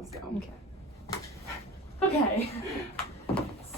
Let's go. Okay.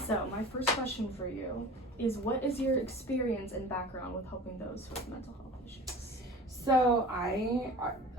So my first question for you is, what is your experience and background with helping those with mental health issues? So a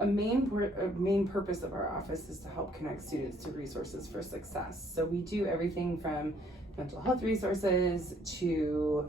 main purpose of our office is to help connect students to resources for success. So we do everything from mental health resources to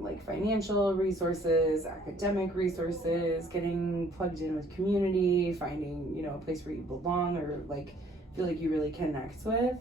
like financial resources, academic resources, getting plugged in with community, finding, you know, a place where you belong or like feel like you really connect with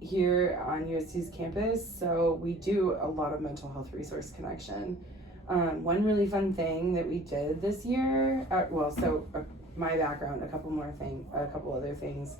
here on USC's campus. So we do a lot of mental health resource connection. One really fun thing that we did this year, my background, a couple other things.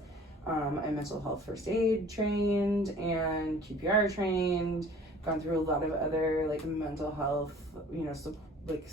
I'm mental health first aid trained and QPR trained, gone through a lot of other like mental health, you know, so like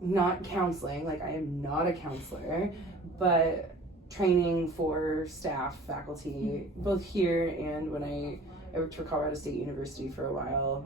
not counseling, like I am not a counselor, but training for staff, faculty, both here and when I worked for Colorado State University for a while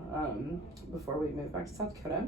before we moved back to South Dakota,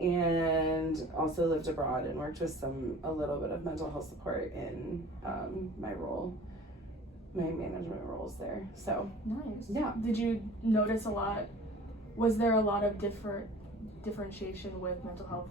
and also lived abroad and worked with a little bit of mental health support in my management roles there. So nice. Yeah. Did you notice was there a lot of differentiation with mental health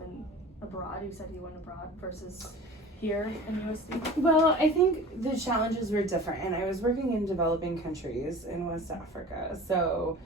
abroad? You said you went abroad versus here in USC? Well, I think the challenges were different, and I was working in developing countries in West Africa. So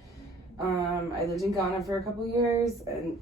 I lived in Ghana for a couple years, and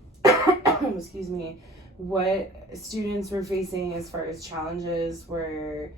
excuse me, what students were facing as far as challenges were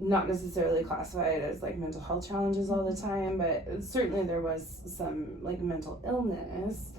not necessarily classified as like mental health challenges all the time, but certainly there was some like mental illness.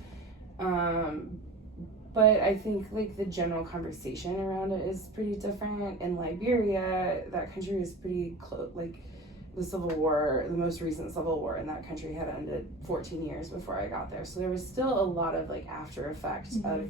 But I think like the general conversation around it is pretty different. In Liberia, that country is pretty close, like the most recent civil war in that country had ended 14 years before I got there. So there was still a lot of like after effect of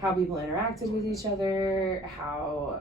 how people interacted with each other, how,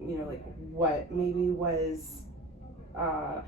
you know, like what maybe was a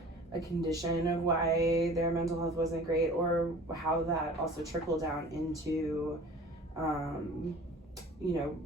condition of why their mental health wasn't great, or how that also trickled down into you know,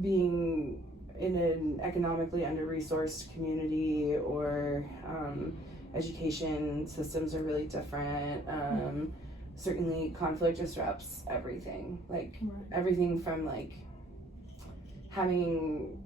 being in an economically under-resourced community, or education systems are really different. Certainly conflict disrupts everything, like everything from like having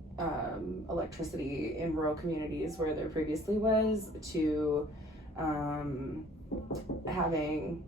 electricity in rural communities where there previously was to having,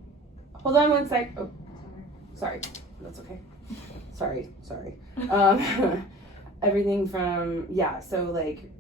hold on one sec, oh, sorry. That's okay. Sorry. Everything from, so like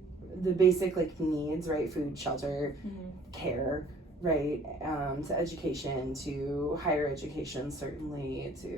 the basic like needs, right? Food, shelter, care, right? To education, to higher education, certainly, to,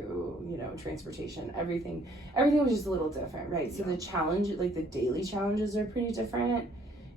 you know, transportation, everything was just a little different, right? So the challenge, like the daily challenges are pretty different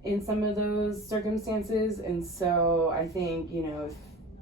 in some of those circumstances. And so I think, you know,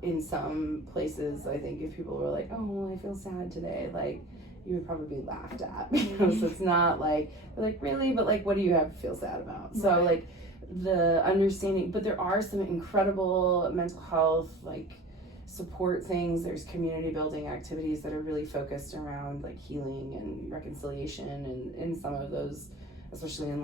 in some places, I think if people were like, oh, well, I feel sad today, like, you would probably be laughed at, because it's not like, they're like, really? But like, what do you have to feel sad about? So like the understanding, but there are some incredible mental health, like support things. There's community building activities that are really focused around like healing and reconciliation, and in some of those, especially in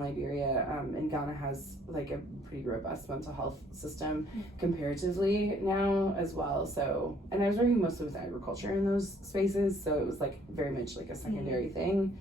Liberia, and Ghana has like a pretty robust mental health system comparatively now as well. So, and I was working mostly with agriculture in those spaces, so it was like very much like a secondary thing.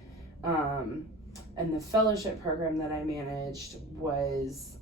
And the fellowship program that I managed was,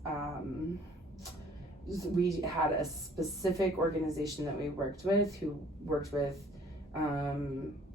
we had a specific organization that we worked with who worked with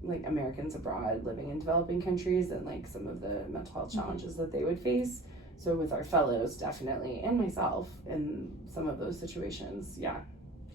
like Americans abroad living in developing countries, and like some of the mental health challenges that they would face. So with our fellows, definitely, and myself in some of those situations.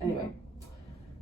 Anyway.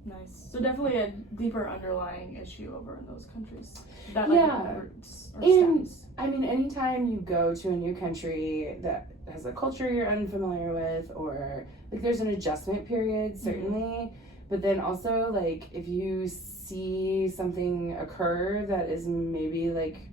Nice. So definitely a deeper underlying issue over in those countries. That roots or and stems. I mean, anytime you go to a new country that has a culture you're unfamiliar with, or like there's an adjustment period, certainly. But then also, like, if you see something occur that is maybe like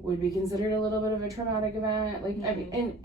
would be considered a little bit of a traumatic event, like I mean,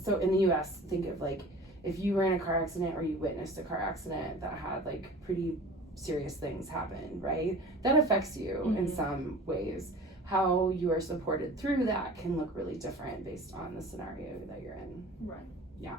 so in the U.S., think of like if you were in a car accident or you witnessed a car accident that had like pretty serious things happen, right? That affects you in some ways. how you are supported through that can look really different based on the scenario that you're in. Right. Yeah.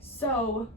So,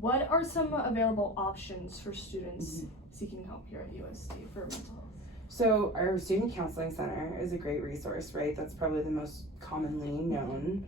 what are some available options for students seeking help here at USD for mental health? So our Student Counseling Center is a great resource, right? That's probably the most commonly known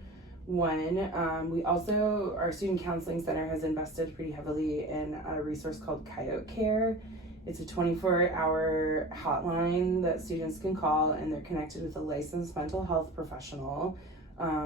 one. Our Student Counseling Center has invested pretty heavily in a resource called Coyote Care. It's a 24-hour hotline that students can call, and they're connected with a licensed mental health professional.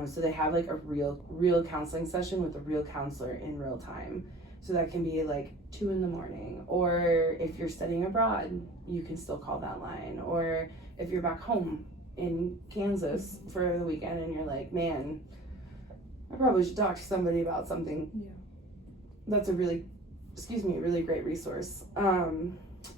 So they have like a real counseling session with a real counselor in real time. So that can be like 2 a.m, or if you're studying abroad, you can still call that line. Or if you're back home in Kansas for the weekend and you're like, man, I probably should talk to somebody about something. Yeah. That's a really great resource.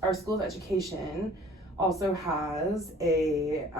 Our School of Education also has it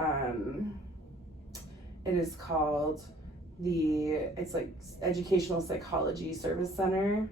is called it's like Educational Psychology Service Center.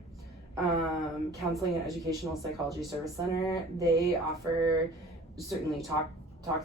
Counseling and Educational Psychology Service Center. They offer certainly talk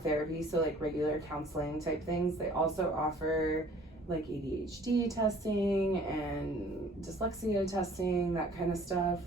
therapy, so like regular counseling type things. They also offer like ADHD testing and dyslexia testing, that kind of stuff.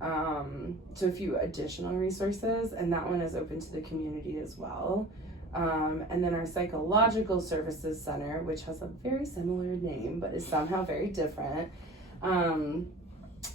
So a few additional resources, and that one is open to the community as well. And then our Psychological Services Center, which has a very similar name but is somehow very different,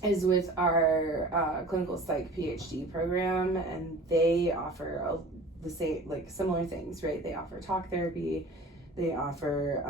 is with our clinical psych PhD program, and they offer the same, like similar things, right? They offer talk therapy, they offer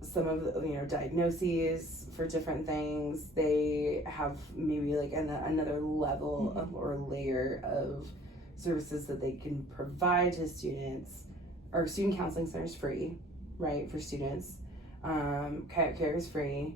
some of the diagnoses for different things. They have maybe like another level of, or layer of services that they can provide to students. Our Student Counseling Center is free, right, for students. Coyote Care is free.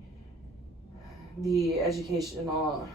The Educational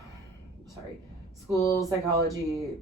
School Psychology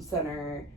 Center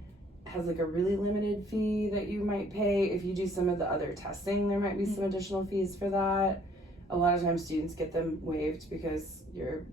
has like a really limited fee that you might pay. If you do some of the other testing, there might be some additional fees for that. A lot of times students get them waived because you're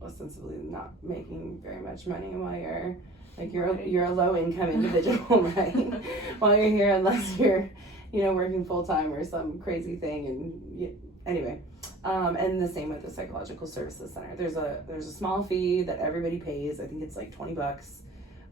ostensibly not making very much money while you're a low income individual, right? While you're here, unless you're working full time or some crazy thing. And anyway, and the same with the Psychological Services Center. There's a small fee that everybody pays. I think it's like $20,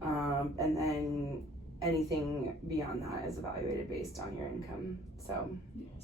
and then anything beyond that is evaluated based on your income. So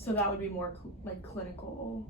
that would be more like clinical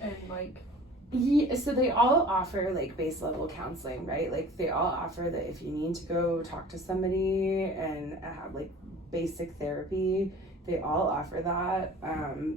and like. Yeah, so they all offer like base level counseling, right? Like they all offer that if you need to go talk to somebody and have like basic therapy, they all offer that.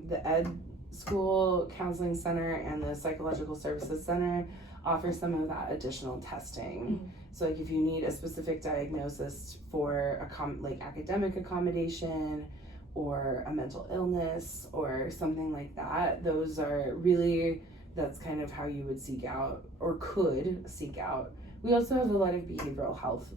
The Ed School Counseling Center and the Psychological Services Center offer some of that additional testing. So like if you need a specific diagnosis for like academic accommodation or a mental illness or something like that, those are really, that's kind of how you would seek out or could seek out. We also have a lot of behavioral health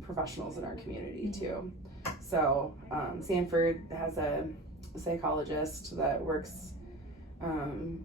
professionals in our community too. So Sanford has a psychologist that works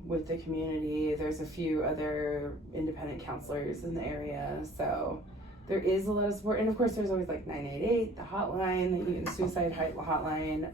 with the community. There's a few other independent counselors in the area. So there is a lot of support. And of course there's always like 988, the hotline, the suicide hotline.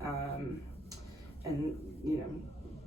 And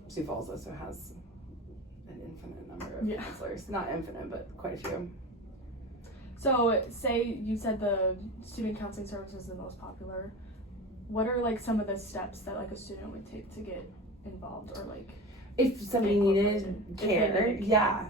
Sioux Falls also has an infinite number of counselors. Not infinite, but quite a few. So say you said the Student Counseling Service is the most popular. What are like some of the steps that like a student would take to get involved, or like if somebody needed care? Yeah.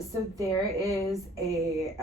So there is a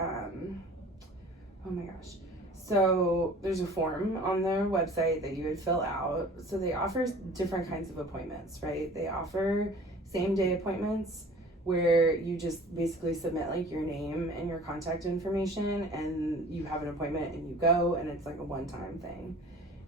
oh my gosh. So there's a form on their website that you would fill out. So they offer different kinds of appointments, right? They offer same day appointments where you just basically submit like your name and your contact information and you have an appointment and you go, and it's like a one-time thing.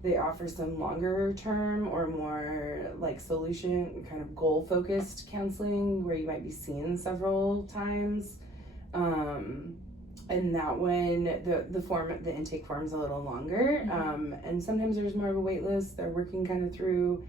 They offer some longer term or more like solution kind of goal focused counseling where you might be seen several times. And that one, the intake form is a little longer. And sometimes there's more of a wait list. They're working kind of through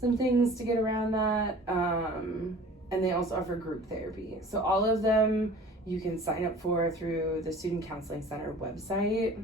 some things to get around that. And they also offer group therapy. So all of them, you can sign up for through the Student Counseling Center website.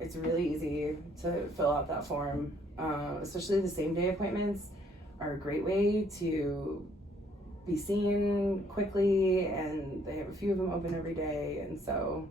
It's really easy to fill out that form. Especially the same day appointments are a great way to be seen quickly, and they have a few of them open every day. And so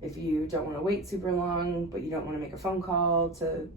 if you don't want to wait super long, but you don't want to make a phone call to,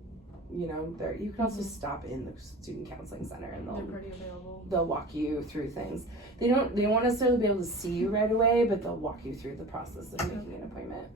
you can also stop in the Student Counseling Center, and they're pretty available. They'll walk you through things. They won't necessarily be able to see you right away, but they'll walk you through the process of making an appointment.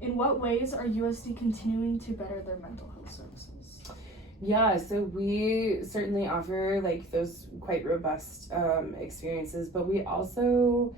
In what ways are USD continuing to better their mental health services? Yeah, so we certainly offer like those quite robust experiences, but we also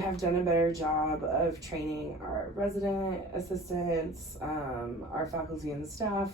have done a better job of training our resident assistants, our faculty and staff.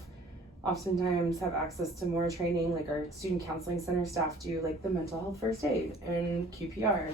Oftentimes have access to more training, like our Student Counseling Center staff do like the mental health first aid and QPR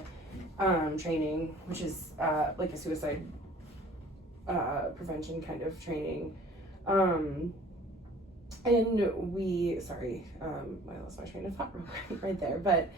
training, which is like a suicide prevention kind of training. And I lost my train of thought right there, but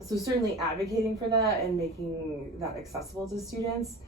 so certainly advocating for that and making that accessible to students,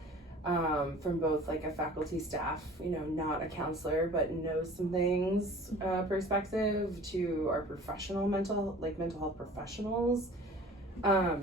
from both like a faculty staff, not a counselor but knows some things perspective, to our professional mental health professionals. I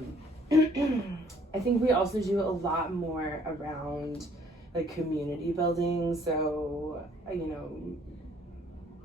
think we also do a lot more around like community building, so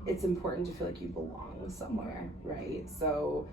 it's important to feel like you belong somewhere, right? So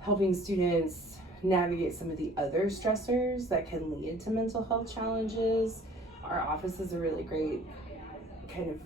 helping students navigate some of the other stressors that can lead to mental health challenges. Our office is a really great kind of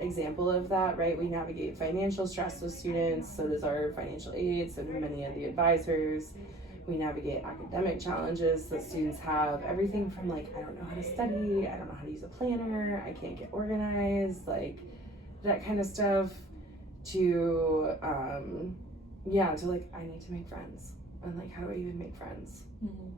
example of that, right? We navigate financial stress with students, so does our financial aid, so do many of the advisors. We navigate academic challenges that students have, everything from like, I don't know how to study, I don't know how to use a planner, I can't get organized, like that kind of stuff, to like, I need to make friends. And like, how do I even make friends?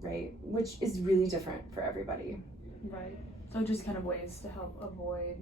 Right? Which is really different for everybody. Right. So just kind of ways to help avoid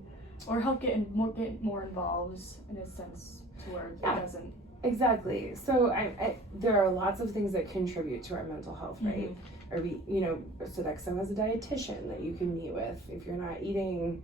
or help get more involved in a sense to where it doesn't. Exactly. So I there are lots of things that contribute to our mental health, right? Or Sodexo has a dietitian that you can meet with. If you're not eating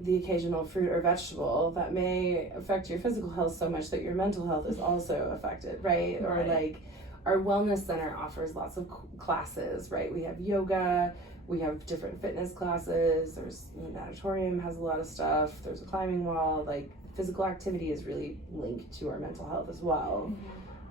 the occasional fruit or vegetable, that may affect your physical health so much that your mental health is also affected, right? Or like our wellness center offers lots of classes, right? We have yoga, we have different fitness classes, there's natatorium has a lot of stuff, there's a climbing wall, like physical activity is really linked to our mental health as well.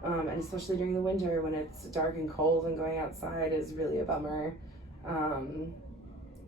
And especially during the winter when it's dark and cold and going outside is really a bummer.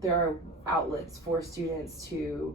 There are outlets for students to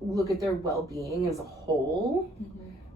look at their well-being as a whole,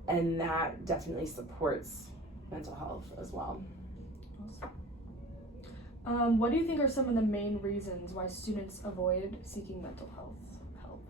and that definitely supports mental health as well. Awesome. What do you think are some of the main reasons why students avoid seeking mental health help?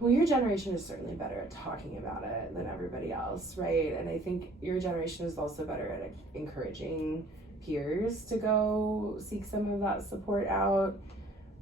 Well, your generation is certainly better at talking about it than everybody else, right? And I think your generation is also better at encouraging peers to go seek some of that support out.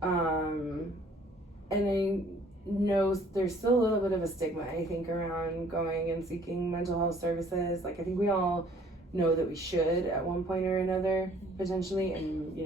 And I know there's still a little bit of a stigma, I think, around going and seeking mental health services. Like, I think we all know that we should at one point or another, potentially, and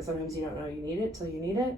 sometimes you don't know you need it till you need it.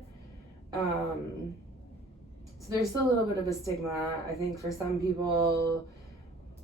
So there's still a little bit of a stigma, I think, for some people,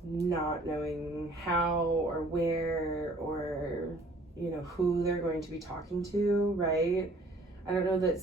not knowing how or where or who they're going to be talking to, right? I don't know that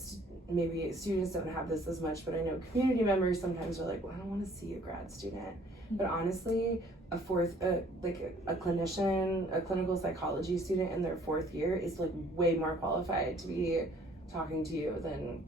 maybe students don't have this as much, but I know community members sometimes are like, well, I don't want to see a grad student. But honestly, a clinician, a clinical psychology student in their fourth year is like way more qualified to be talking to you than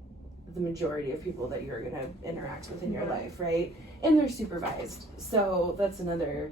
the majority of people that you're going to interact with in your life, right? And they're supervised. So that's another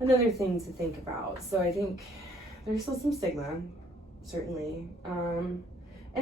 thing to think about. So I think there's still some stigma, certainly. And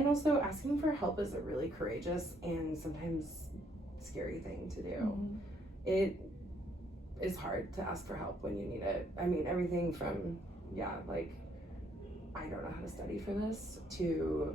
also asking for help is a really courageous and sometimes scary thing to do. It is hard to ask for help when you need it. I mean, everything from, like, I don't know how to study for this, to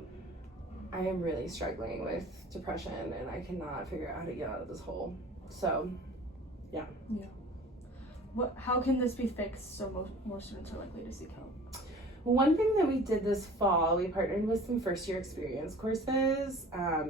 I am really struggling with depression and I cannot figure out how to get out of this hole. So, yeah. how can this be fixed so more students are likely to seek help? One thing that we did this fall, we partnered with some first year experience courses,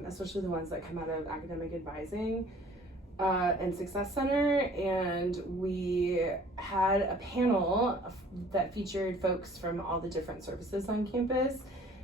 especially the ones that come out of academic advising and Success Center, and we had a panel that featured folks from all the different services on campus,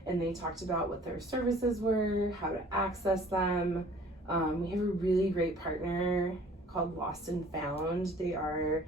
and they talked about what their services were, how to access them. We have a really great partner called Lost and Found. They are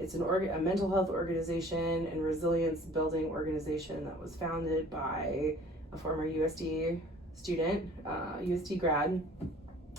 it's a mental health organization and resilience building organization that was founded by a former USD student, USD grad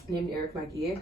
named Eric Mekki.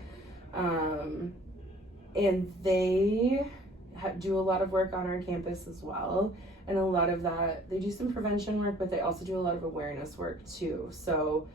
And they do a lot of work on our campus as well. And a lot of that, they do some prevention work, but they also do a lot of awareness work too. So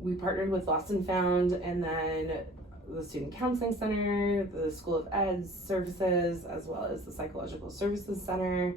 we partnered with Lost and Found, and then the Student Counseling Center, the School of Ed's services, as well as the Psychological Services Center,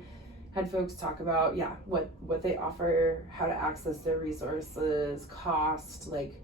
had folks talk about, what they offer, how to access their resources, cost, like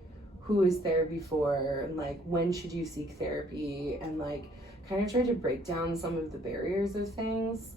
who is there before, and like when should you seek therapy, and like kind of try to break down some of the barriers of things.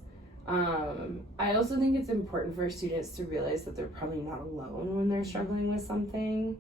I also think it's important for students to realize that they're probably not alone when they're struggling with something.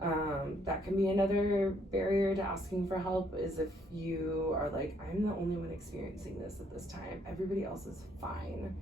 That can be another barrier to asking for help, is if you are like, I'm the only one experiencing this at this time, everybody else is fine.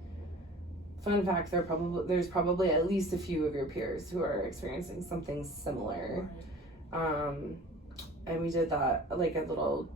Fun fact, there's probably at least a few of your peers who are experiencing something similar. And we did that, like a little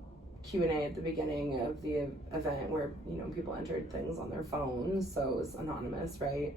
Q&A at the beginning of the event where, people entered things on their phones, so it was anonymous, right,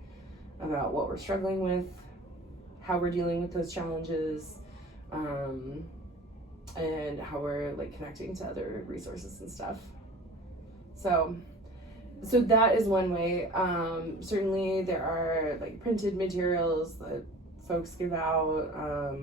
about what we're struggling with, how we're dealing with those challenges, and how we're like connecting to other resources and stuff. So that is one way. Certainly there are like printed materials that folks give out.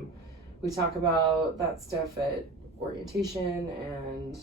We talk about that stuff at orientation and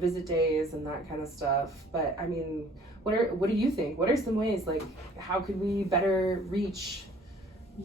visit days and that kind of stuff. But I mean, what do you think? What are some ways, like, how could we better reach?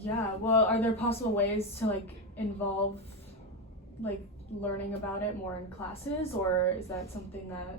Yeah, well, are there possible ways to like involve like learning about it more in classes, or is that something that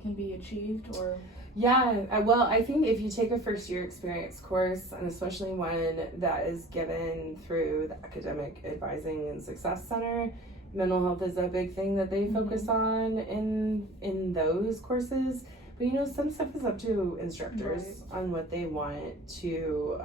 can be achieved? Or well, I think if you take a first year experience course, and especially one that is given through the Academic Advising and Success Center, mental health is a big thing that they focus on in those courses. But some stuff is up to instructors on what they want to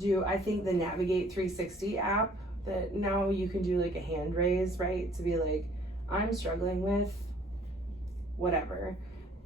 do. I think the Navigate 360 app, that now you can do like a hand raise, right, to be like, I'm struggling with whatever,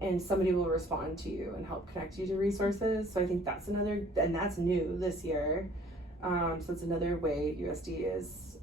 and somebody will respond to you and help connect you to resources. So I think that's another, and that's new this year. So it's another way USD is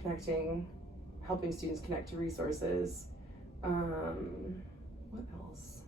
connecting, helping students connect to resources. What else?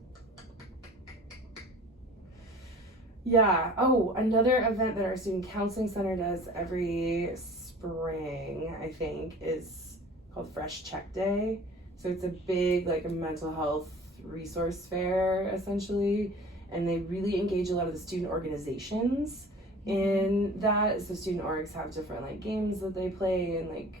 Another event that our Student Counseling Center does every spring, I think, is called Fresh Check Day. So it's a big, like, a mental health resource fair, essentially, and they really engage a lot of the student organizations in that. So student orgs have different, like, games that they play and, like,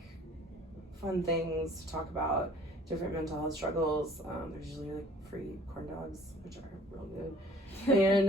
fun things to talk about different mental health struggles. There's usually, like, free corn dogs, which are real good, and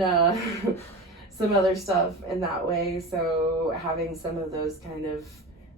some other stuff in that way. So having some of those kind of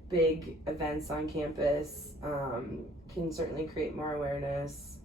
big events on campus can certainly create more awareness.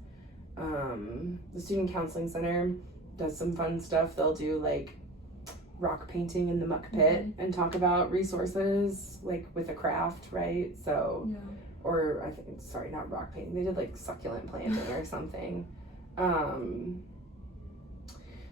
The Student Counseling Center does some fun stuff. They'll do like rock painting in the muck pit and talk about resources, like with a craft, right? So, or I think, sorry, not rock painting. They did like succulent planting or something.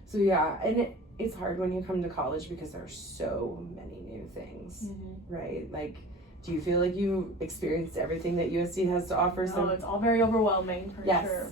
So yeah, and it's hard when you come to college because there are so many new things, right? Like, do you feel like you experienced everything that USD has to offer? No, it's all very overwhelming for sure.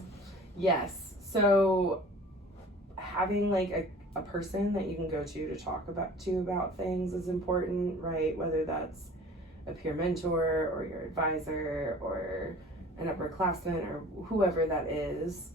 Yes. So having like a person that you can go to talk about things is important, right? Whether that's a peer mentor or your advisor or an upperclassman or whoever that is.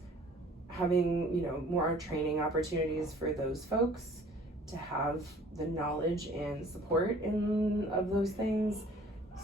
Having, more training opportunities for those folks to have the knowledge and support of those things,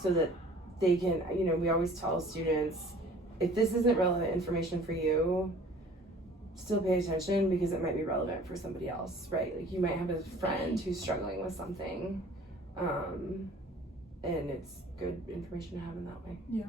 so that they can, we always tell students, if this isn't relevant information for you, still pay attention because it might be relevant for somebody else, right? Like you might have a friend who's struggling with something, and it's good information to have in that way. Yeah.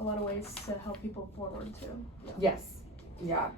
A lot of ways to help people forward too. Yeah. Yes. Yeah.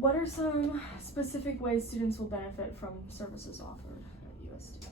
What are some specific ways students will benefit from services offered at USD?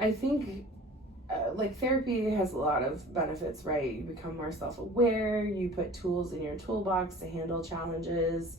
I think like therapy has a lot of benefits, right? You become more self-aware, you put tools in your toolbox to handle challenges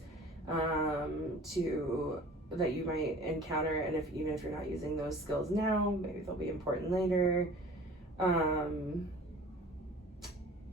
that you might encounter, and even if you're not using those skills now, maybe they'll be important later.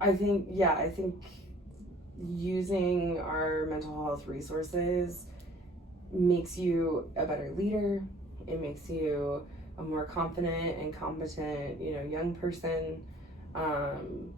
I think using our mental health resources makes you a better leader. It makes you a more confident and competent, young person.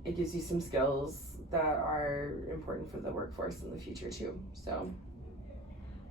It gives you some skills that are important for the workforce in the future too. So,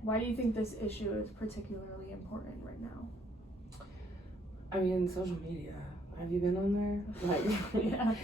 why do you think this issue is particularly important right now? I mean, social media. Have you been on there? Like, yeah.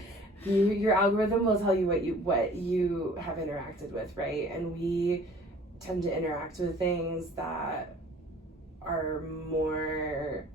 Your algorithm will tell you what you have interacted with, right? And we tend to interact with things that are more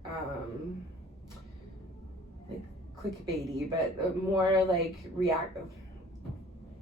like clickbaity, but more like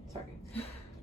sorry,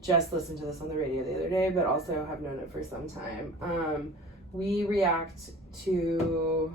just listened to this on the radio the other day, but also have known it for some time. We react to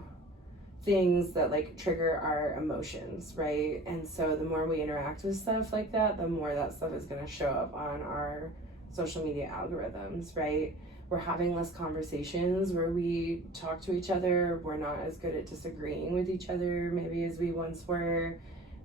things that like trigger our emotions, right? And so the more we interact with stuff like that, the more that stuff is going to show up on our social media algorithms, right? We're having less conversations where we talk to each other. We're not as good at disagreeing with each other maybe as we once were.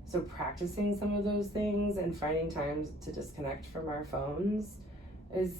So practicing some of those things and finding times to disconnect from our phones is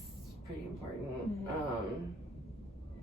pretty important. Mm-hmm.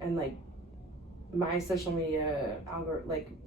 And like my social media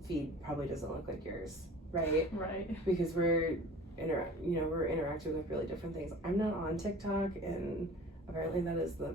feed probably doesn't look like yours, right? Right. Because we're interacting with really different things. I'm not on TikTok, and apparently that is the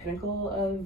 pinnacle of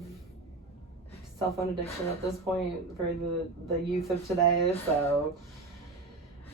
cell phone addiction at this point for the youth of today. So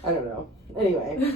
I don't know. Anyway,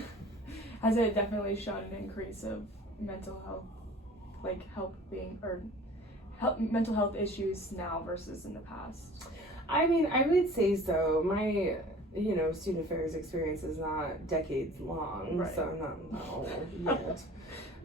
has it definitely shown an increase of mental health, mental health issues now versus in the past? I mean, I would say so. My student affairs experience is not decades long, right. So I'm not old yet.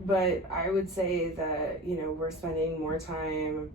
But I would say that, we're spending more time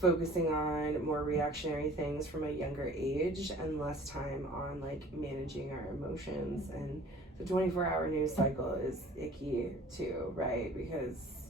focusing on more reactionary things from a younger age and less time on managing our emotions. And the 24-hour news cycle is icky too, right? Because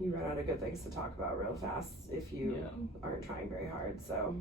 you run out of good things to talk about real fast if you aren't trying very hard. So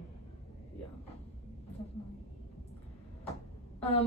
yeah, definitely.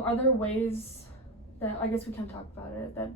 Are there ways that, I guess we can talk about it, that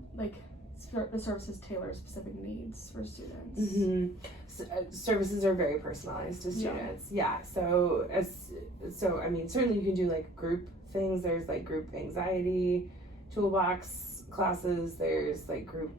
the services tailor specific needs for students? Mm-hmm. Services are very personalized to students. Yeah. So I mean, certainly you can do group things. There's group anxiety toolbox classes. There's group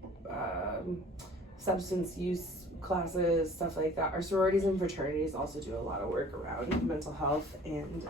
substance use classes, stuff like that. Our sororities and fraternities also do a lot of work around mental health and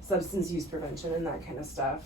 substance use prevention and that kind of stuff.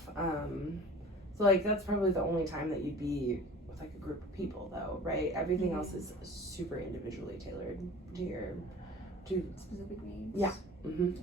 So that's probably the only time that you'd be with a group of people though, right? Everything mm-hmm. else is super individually tailored to specific needs. Yeah. Mm-hmm.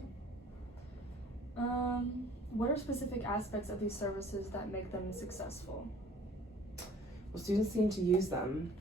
What are specific aspects of these services that make them successful? Well, students seem to use them.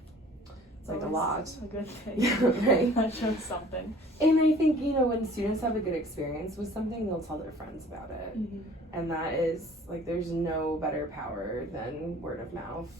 It's a lot. A good thing. Yeah, right. That shows something. And I think, when students have a good experience with something, they'll tell their friends about it. Mm-hmm. And that is, there's no better power than word of mouth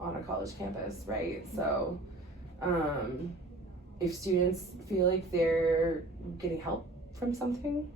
on a college campus, right? So, if students feel like they're getting help from something,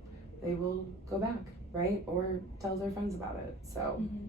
they will go back, right? Or tell their friends about it. So, mm-hmm.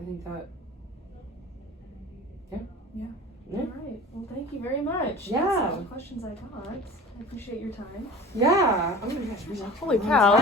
I think that, Yeah. All right. Well, thank you very much. Yeah. That's all the questions I got. I appreciate your time. Yeah. Oh my gosh. Holy cow.